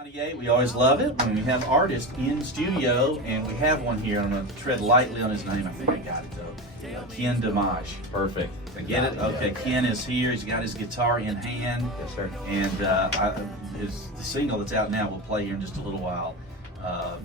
98, we always love it when we have artists in studio, and we have one here. I'm going to tread lightly on his name. I think I got it, though. Ken Domash. Perfect. I get it? Okay, Ken is here. He's got his guitar in hand. Yes, sir. And the single that's out now will play here in just a little while.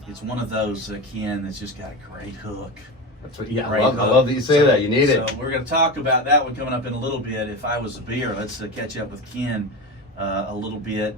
It's one of those, Ken, that's just got a great hook. That's what, yeah, I love that you say that. You need it. So we're going to talk about that one coming up in a little bit. If I was a beer, let's catch up with Ken a little bit.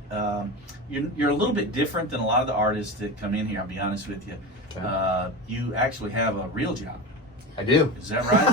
You're a little bit different than a lot of the artists that come in here, I'll be honest with you. Okay. You actually have a real job. I do. Is that right?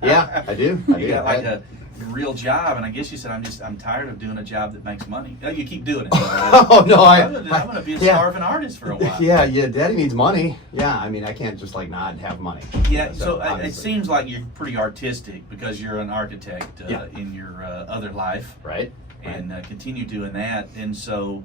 Yeah, I do. You got like a real job, and I guess you said, I'm tired of doing a job that makes money. You keep doing it. Oh no, I'm going to be a starving artist for a while. Yeah, Daddy needs money. Yeah, I mean, I can't just like not have money. Yeah, so it seems like you're pretty artistic because you're an architect in your other life, right? And continue doing that, and so.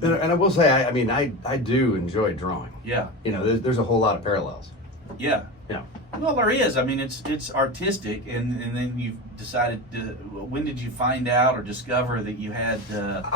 And I will say, I mean, I do enjoy drawing. Yeah. You know, there's a whole lot of parallels. Yeah. Yeah. Well, there is. I mean, it's artistic, and then you've decided. When did you find out or discover that you had the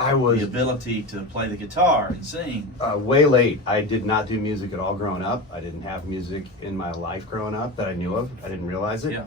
ability to play the guitar and sing? Way late. I did not do music at all growing up. I didn't have music in my life growing up that I knew of. I didn't realize it. Yeah.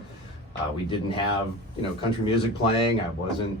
We didn't have country music playing. I wasn't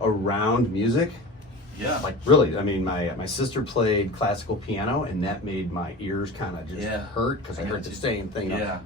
around music. Yeah. Like really, I mean, my sister played classical piano, and that made my ears kind of just hurt because I heard the same thing. Yeah.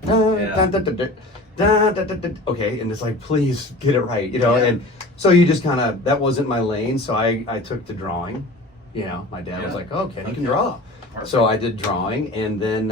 Okay, and it's like, please get it right, And so you just kind of, that wasn't my lane. So I took to drawing. My dad was like, "Oh, Kenny can draw." Perfect. So I did drawing, and then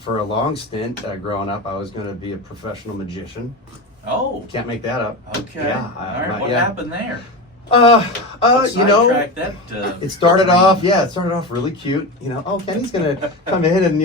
for a long stint growing up, I was going to be a professional magician. Oh. Can't make that up. Okay. Yeah. All right. What happened there? It started off really cute. Kenny's gonna come in and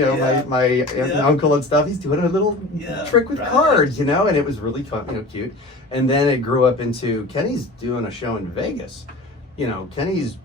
my aunt and uncle and stuff. He's doing a little trick with cards, and it was really fun, cute. And then it grew up into Kenny's doing a show in Vegas. Kenny's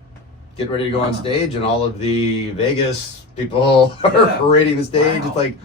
getting ready to go on stage, and all of the Vegas people are parading the stage. Wow. It's like,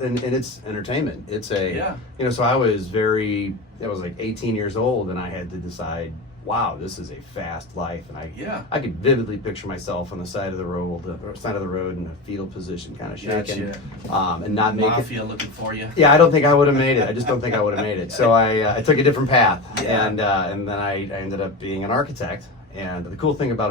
and it's entertainment. It's so I was like 18 years old, and I had to decide, wow, this is a fast life, and I could vividly picture myself on the side of the road, in a fetal position, kind of shaking, and not making Mafia looking for you. Yeah, I don't think I would have made it. I just don't think I would have made it. So I took a different path, and then I ended up being an architect. And the cool thing about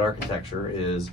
architecture is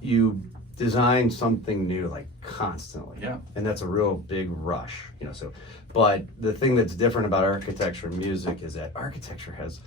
you design something new like constantly, and that's a real big rush, but the thing that's different about architecture and music is that architecture has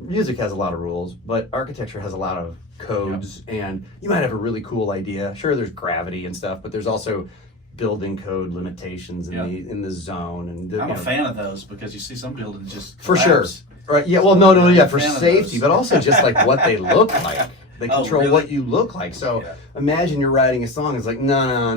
music has a lot of rules, but architecture has a lot of codes, and you might have a really cool idea. Sure, there's gravity and stuff, but there's also building code limitations in the zone. And I'm a fan of those because you see some buildings just for collapse. Sure, right? Yeah, well, no, for safety, but also just like what they look like. They control what you look like. So imagine you're writing a song. It's like, no,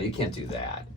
you can't do that.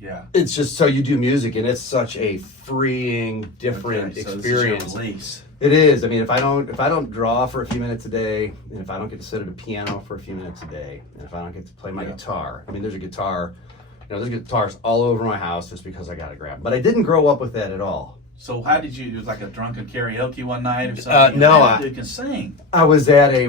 Yeah. It's just so you do music, and it's such a freeing, different experience. Release. It is. I mean, if I don't draw for a few minutes a day, and if I don't get to sit at a piano for a few minutes a day, and if I don't get to play my guitar, I mean, there's there's guitars all over my house just because I got to grab them. But I didn't grow up with that at all. So how did you? It was like a drunken karaoke one night or something. No, you can sing. I was at a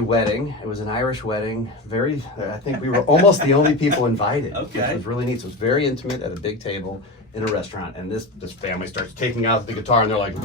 wedding. It was an Irish wedding. I think we were almost the only people invited. Okay. It was really neat. So it was very intimate at a big table in a restaurant, and this family starts taking out the guitar, and they're like,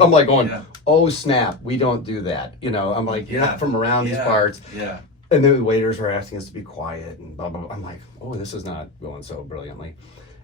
I'm like going, oh snap, we don't do that. I'm like, not from around these parts. Yeah. And the waiters were asking us to be quiet, and blah blah blah. I'm like, oh, this is not going so brilliantly.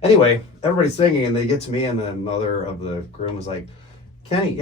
Anyway, everybody's singing, and they get to me, and the mother of the groom was like, Kenny,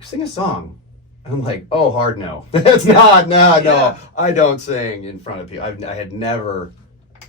sing a song. And I'm like, oh, hard no. That's not, no. I don't sing in front of people. I had never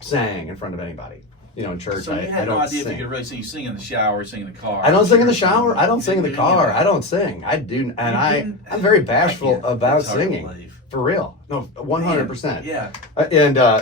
sang in front of anybody. In church, so you had I don't no idea sing. if you could really sing. You sing in the shower, sing in the car. I don't sing in the shower. I don't sing in the car. I don't sing. I do, and I'm very bashful about singing. For real. No, 100%. Yeah.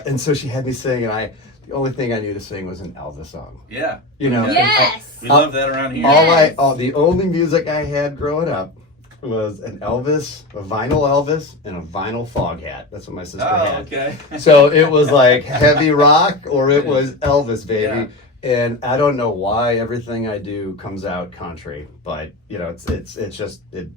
And so she had me sing, and the only thing I knew to sing was an Elvis song. Yeah. Yes. We love that around here. The only music I had growing up was a vinyl Elvis, and a vinyl fog hat. That's what my sister had. Okay. So it was like heavy rock, or it was Elvis, baby. And I don't know why everything I do comes out country, but it's just it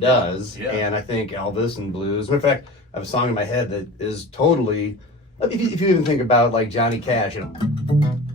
does. Yeah. And I think Elvis and blues. In fact, I have a song in my head that is totally. If you even think about like Johnny Cash,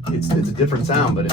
it's a different sound, but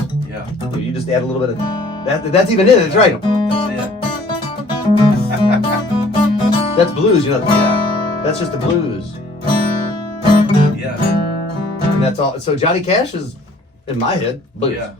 you just add a little bit of that. That's even it. That's right. That's it. That's blues. That's just the blues. Yeah. And that's all. So Johnny Cash is in my head blues. Yeah.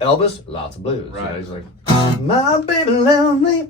Elvis, lots of blues. Right. He's like, my baby left me.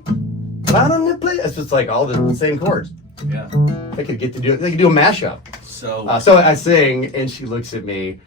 Why don't you play? It's just like all the same chords. Yeah. They could do a mashup. So So I sing, and she looks at me,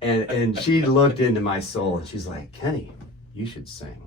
and she looked into my soul, and she's like, Kenny, you should sing.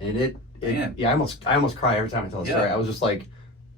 And I almost cry every time I tell the story. I was just like,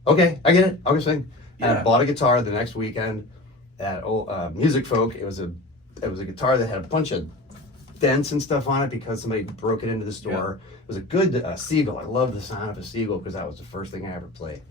okay, I get it. I'll go sing. And I bought a guitar the next weekend at Music Folk. It was a guitar that had a bunch of dents and stuff on it because somebody broke it into the store. It was a good Seagull. I love the sound of a Seagull because that was the first thing I ever played.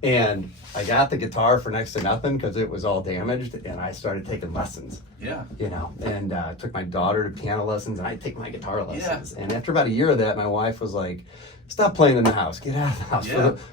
And I got the guitar for next to nothing because it was all damaged, and I started taking lessons. Yeah. And took my daughter to piano lessons, and I take my guitar lessons. And after about a year of that, my wife was like, "Stop playing in the house. Get out of the house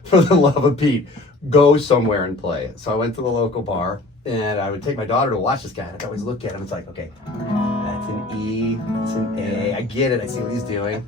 for the love of Pete. Go somewhere and play." So I went to the local bar, and I would take my daughter to watch this guy. I'd always look at him. It's like, okay, that's an E, it's an A. I get it. I see what he's doing.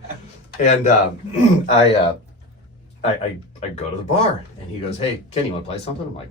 And I go to the bar, and he goes, "Hey, Kenny, you want to play something?" I'm like,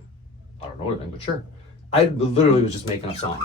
"I don't know anything, but sure." I literally was just making up songs,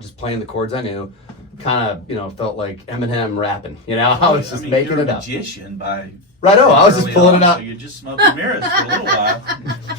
just playing the chords I knew. Kind of, felt like Eminem rapping. I was just making you're it up. a magician by Right. Oh, I was just pulling it out. So you just smoking mirrors for a little while.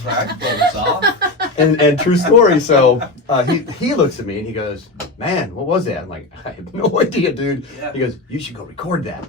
So I can pull this off. And true story. So he looks at me and he goes, "Man, what was that?" I'm like, "I have no idea, dude." Yeah. He goes, "You should go record that."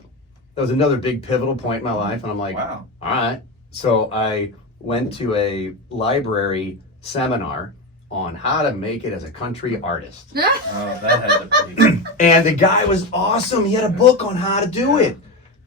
That was another big pivotal point in my life, and I'm like, Wow. All right. So I went to a library seminar on how to make it as a country artist. Oh, that had to be. And the guy was awesome. He had a book on how to do it.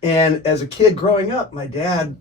And as a kid growing up, my dad,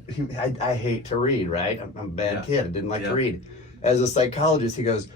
I hate to read, right? I'm a bad kid. I didn't like to read. As a psychologist, he goes,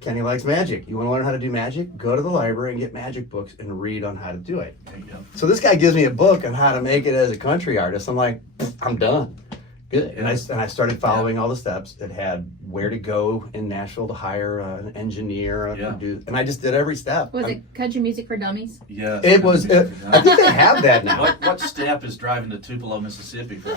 Kenny likes magic. You want to learn how to do magic? Go to the library and get magic books and read on how to do it. There you go. So this guy gives me a book on how to make it as a country artist. I'm like, I'm done. Good. And I started following all the steps that had where to go in Nashville to hire an engineer, and I just did every step. Was it Country Music for Dummies? Yeah. It was. I think they have that now. What step is driving to Tupelo, Mississippi for a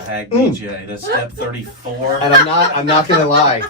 Hag DJ? That's step 34. And I'm not gonna lie.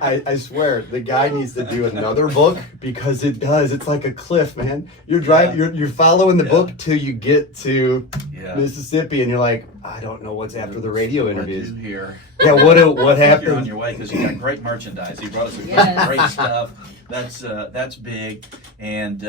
I swear the guy needs to do another book because it does. It's like a cliff, man. You're driving. You're following the book till you get to Mississippi, and you're like, I don't know what's after the radio interviews. Here. Yeah, what You're happened? on your way because you got great merchandise. He brought us some great stuff. That's big, and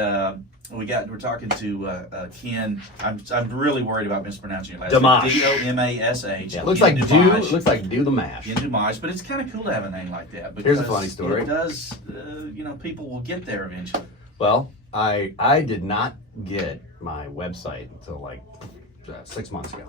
we're talking to Ken. I'm really worried about mispronouncing your last Domash. name. Domash. Yeah, looks like do the mash. Ken Domash, but it's kind of cool to have a name like that. Here's a funny story. It does, people will get there eventually. Well, I did not get my website until like 6 months ago.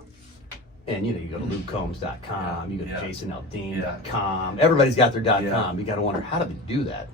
And you go to lukecombs.com, you go to jasonaldean.com. Everybody's got their .com. You got to wonder, how do they do that?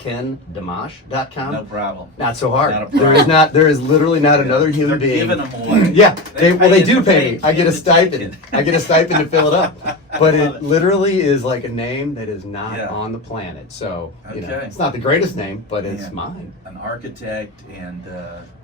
KenDomash.com. No problem. Not so hard. Not a problem. There is literally not another human They're being. giving them away. Yeah, they do to pay me. I get a stipend. I get a stipend to fill it up. But it literally is like a name that is not on the planet. So it's not the greatest name, but it's mine. An architect, and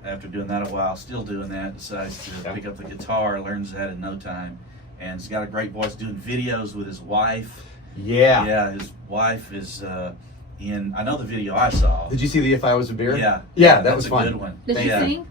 after doing that a while, still doing that, decides to pick up the guitar, learns that in no time, and he's got a great voice. Doing videos with his wife. Yeah, his wife is. I know the video I saw. Did you see the If I Was a Beer? Yeah, that was fun. Good one. Does she sing?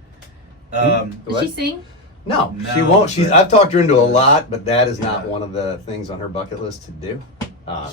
Does she sing? No, she won't. I've talked her into a lot, but that is not one of the things on her bucket list to do.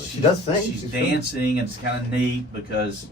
She does sing. She's dancing, and it's kind of neat because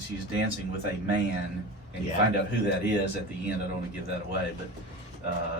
she's dancing with a man, and you find out who that is at the end. I don't want to give that away, but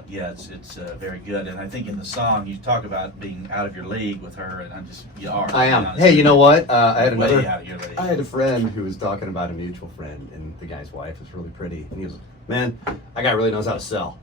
it's very good. And I think in the song you talk about being out of your league with her, and you are. I am. Hey, you know what? I had way out of your league. I had a friend who was talking about a mutual friend, and the guy's wife is really pretty, and he was, man, that guy really knows how to sell.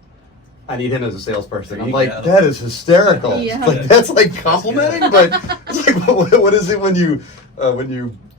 I need him as a salesperson. I'm like, that is hysterical. Yeah. Like, that's like complimenting, but it's like, what is it when you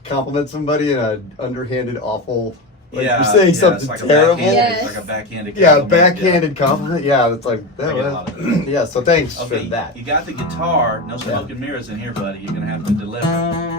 compliment somebody in an underhanded, awful Like you're saying something it's like terrible. Yes. It's like a backhanded Yeah, compliment. backhanded compliment. Yeah, it's like I get a lot of that. yeah. So thanks Okay, for that. you got the guitar. No smoke and mirrors in here, buddy. You're gonna have to deliver.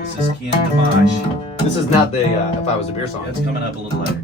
This is Ken Domash. This is not the If I Was a Beer song. It's coming up a little later.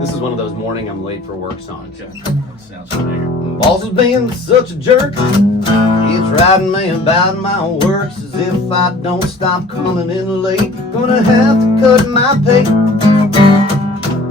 This is one of those morning I'm late for work songs. Okay, that sounds familiar. Boss is being such a jerk. He's riding me about my work as if I don't stop coming in late. Gonna have to cut my pay.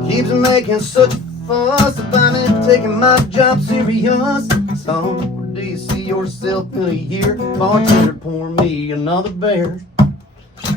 Keeps making such a fuss about me taking my job serious. So, do you see yourself in a year? Bartender, pour me another beer.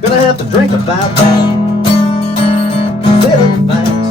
Gonna have to drink about that. Consider the facts.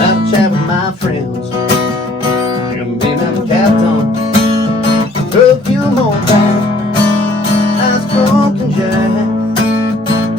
Have a chat with my friends. Maybe I'm the captain. Throw a few more back. Ice coke and jack.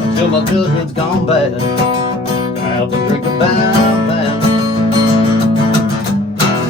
Until my judgment's gone bad. I'll have to drink about that.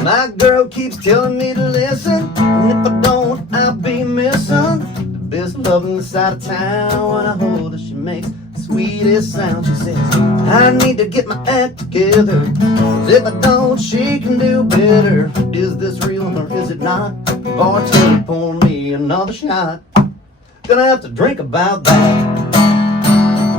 My girl keeps telling me to listen, and if I don't, I'll be missing the best love in the side of town. When I hold her, she makes the sweetest sound. She says, I need to get my act together, 'cause if I don't, she can do better. Is this real or is it not? Bartender, pour me another shot. Gonna have to drink about that.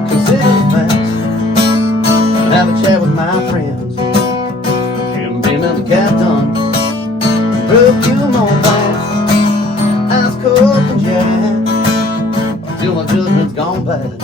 Consider the facts. Have a chat with my friends. And be another captain. Throw a few more bites. Ice cold and jack. Until my judgment's gone bad.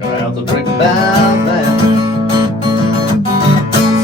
Gonna have to drink about that.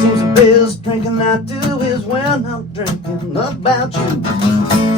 Seems the best drinking I do is when I'm drinking about you.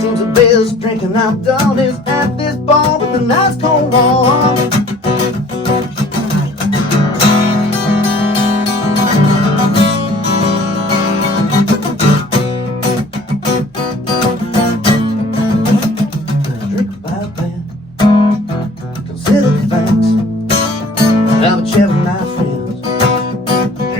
Seems the best drinking I've done is at this bar with an ice cold warm.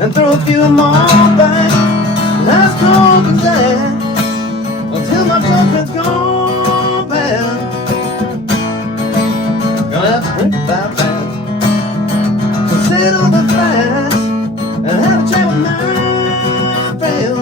And throw a few more back. Let's go and dance until my judgment's gone bad. Gonna have to drink about that. Consider the facts and have a chat with my friends.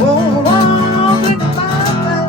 Whoa, whoa, drink about that.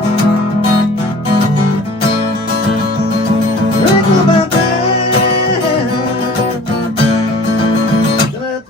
Drink about that.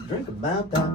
Drink about that.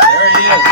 There he is.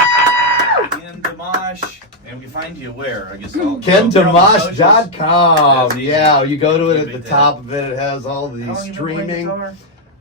Ken Domash. And we can find you where? I guess all KenDomash.com. Yeah, you go to it at the Big top of it. It has all the How long you been playing streaming. guitar?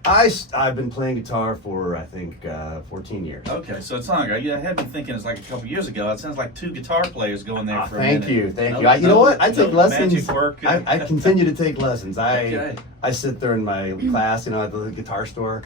I've been playing guitar for I think 14 years. Okay, so it's not. I had been thinking it's like a couple years ago. It sounds like two guitar players going there for a Thank minute. you, thank No- you. You know what? I take no lessons. magic work. I continue to take lessons. Okay. I sit there in my class, at the guitar store.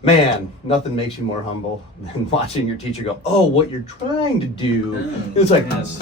Man, nothing makes you more humble than watching your teacher go, "Oh, what you're trying to do." It's like, yes.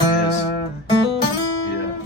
Yeah.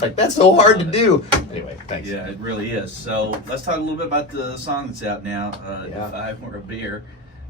like that's so hard to do. Anyway, thanks. Yeah, it really is. So let's talk a little bit about the song that's out now. Yeah. If I were a beer,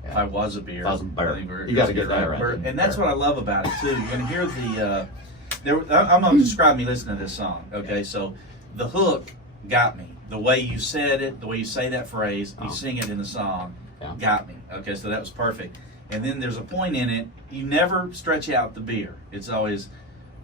if I was a beer, If I was a beer. I think You gotta get that right. Beer. And that's Beer. what I love about it too. You're gonna hear the. I'm gonna describe me listening to this song. Okay, so the hook got me. The way you said it, the way you say that phrase, you sing it in the song, got me. Okay, so that was perfect. And then there's a point in it. You never stretch out the beer. It's always,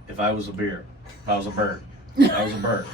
if I was a beer, if I was a bird. I was a bird.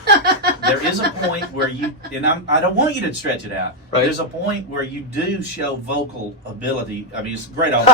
There is a point where you, and I don't want you to stretch it out. Right. There's a point where you do show vocal ability. I mean, it's great. Let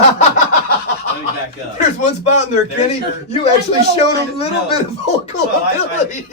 me back up. There's one spot in there, There's Kenny. your- You actually little showed a bit. little No. bit of vocal Well, ability.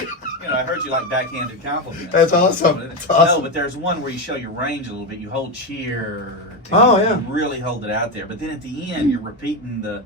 I heard you like backhanded compliments. That's awesome. That's awesome. No, but there's one where you show your range a little bit. You hold cheer. Oh, yeah. You really hold it out there. But then at the end, you're repeating the,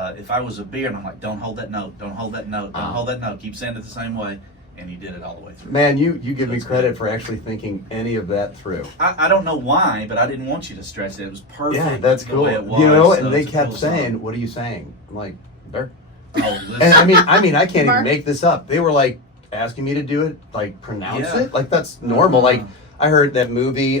if I was a beer, and I'm like, don't hold that note. Don't hold that note. Don't hold that note. Keep saying it the same way. And you did it all the way through. Man, you give me That's credit for actually thinking any of that through. I don't know why, but I didn't want you to stretch it. It was perfect. Yeah, that's the cool. way it was, You know, so and they it's a kept cool saying, song. "What are you saying?" I'm like, "Bear." Oh, listen. And I mean, I can't Mark? even make this up. They were like asking me to do it, like pronounce Yeah. it, like that's normal. Like I heard that movie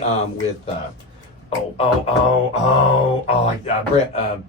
with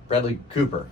Bradley Cooper,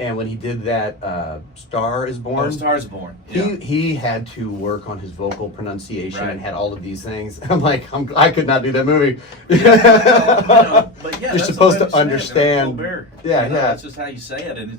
And when he did that, Star is Born. Oh, Star is Born. Yeah. He had to work on his vocal pronunciation Right. and had all of these things. I'm like, I could not do that movie. But yeah, You're that's supposed the way to understand. Bear. Yeah, You know, yeah. That's just how you say it, and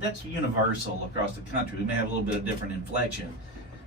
that's universal across the country. We may have a little bit of different inflection,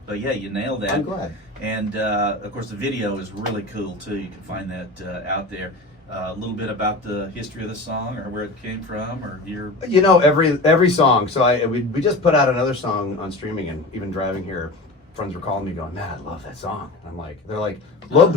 but yeah, you nailed that. I'm glad. And of course, the video is really cool too. You can find that out there. A little bit about the history of the song, or where it came from, or your. Every song. So we just put out another song on streaming, and even driving here, friends were calling me going, "Man, I love that song." And they're like, love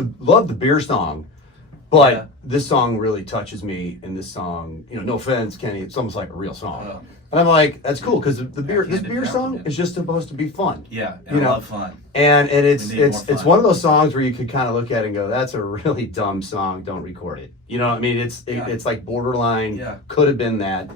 the beer song, but this song really touches me. And this song, no offense, Kenny, it's almost like a real song. And I'm like, that's cool, because this beer song is just supposed to be fun. Yeah, and I love fun. And it's fun. one of those songs where you could kind of look at it and go, that's a really dumb song. Don't record it. You know what I mean? It's like borderline. Yeah. Could have been that.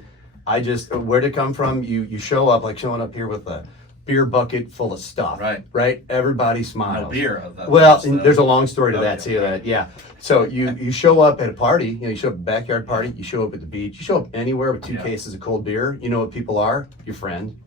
Where'd it come from? You show up, like showing up here with a beer bucket full of stuff. Right. Everybody smiles. No beer. Well, and there's a long story to that too. Right. So you show up at a party. You show up at a backyard party. You show up at the beach. You show up anywhere with 2 cases of cold beer. You know what people are? Your friend.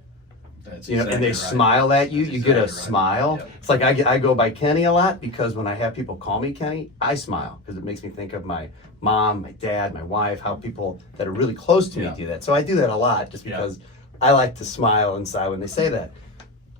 That's And they exactly right. smile at you. That's You get a exactly right. smile. Yep. It's like I go by Kenny a lot, because when I have people call me Kenny, I smile, because it makes me think of my mom, my dad, my wife, how people that are really close to me do that. So I do that a lot, just because I like to smile inside when they say that.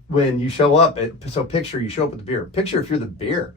When you show up, picture you show up with the beer. Picture if you're the beer.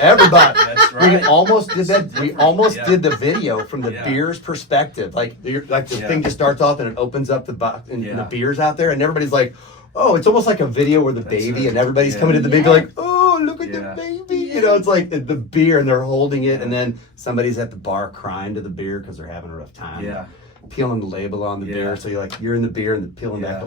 Everybody. That's right. We almost did that. We almost Yeah. did the video from the Yeah. beer's perspective. Like the thing just starts off and it opens up the box, and the beer's out there, and everybody's like, "Oh, it's almost like a video where the baby," and everybody's coming to the baby like, "Oh, look at the baby." It's like the beer, and they're holding it, and then somebody's at the bar crying to the beer because they're having a rough time. Yeah. Peeling the label on the beer, so you're in the beer and peeling back the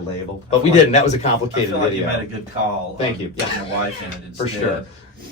label. I But we feel didn't. That was a complicated I feel like video. you made a good call. Thank you. Putting your wife in it instead. For sure.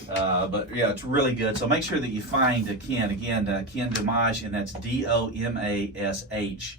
But yeah, it's really good. So make sure that you find Ken again, Ken Domash, and that's DOMASH,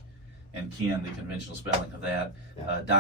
and Ken, the conventional spelling of that.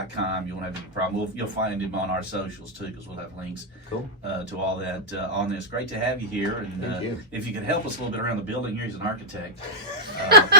.com. You won't have any problem. You'll find him on our socials too, because we'll have links to all that on this. Great to have you here, and Thank you. if you could help us a little bit around the building here, he's an architect.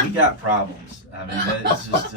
We got problems. I mean, it's just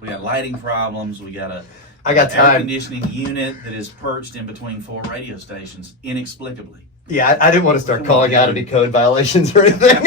we got lighting problems. We got I got air time. conditioning unit that is perched in between 4 radio stations inexplicably. Yeah, I didn't want to start calling out any code violations or anything.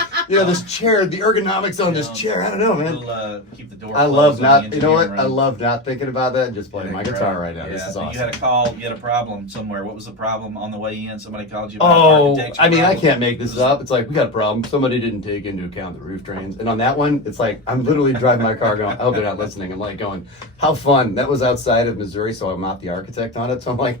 This chair, the ergonomics on this chair, I don't know, man. We'll keep the door I closed love on not, the you know what? engineering I room. love not thinking about that and just playing my guitar right now. Yeah, This is so awesome. you had a call, you had a problem somewhere. What was the problem on the way in? Somebody called you about architecture I mean, I problem? can't make this up. It's like, we got a problem. Somebody didn't take into account the roof drains. And on that one, it's like, I'm literally driving my car going, I hope they're not listening. I'm like going, how fun. That was outside of Missouri, so I'm not the architect on it. So I'm like,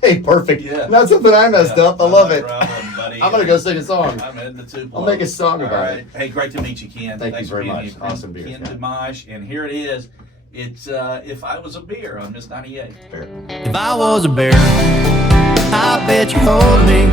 hey, perfect. Yeah. Not something I messed up. I love it. Problem, buddy. I'm going to go sing a song. I'm in the Tupelo. I'll make a song All about right. it. Hey, great to meet you, Ken. Thank you Thanks for very being much. here. Awesome beer. Ken Yeah. Domash, and here it is. It's If I Was a Beer on Miss 98. Fair. If I was a bear, I bet you'd hold me,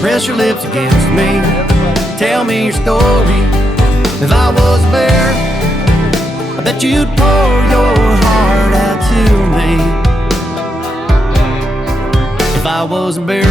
press your lips against me, tell me your story. If I was a bear, I bet you'd pour your heart out to me. If I was a bear,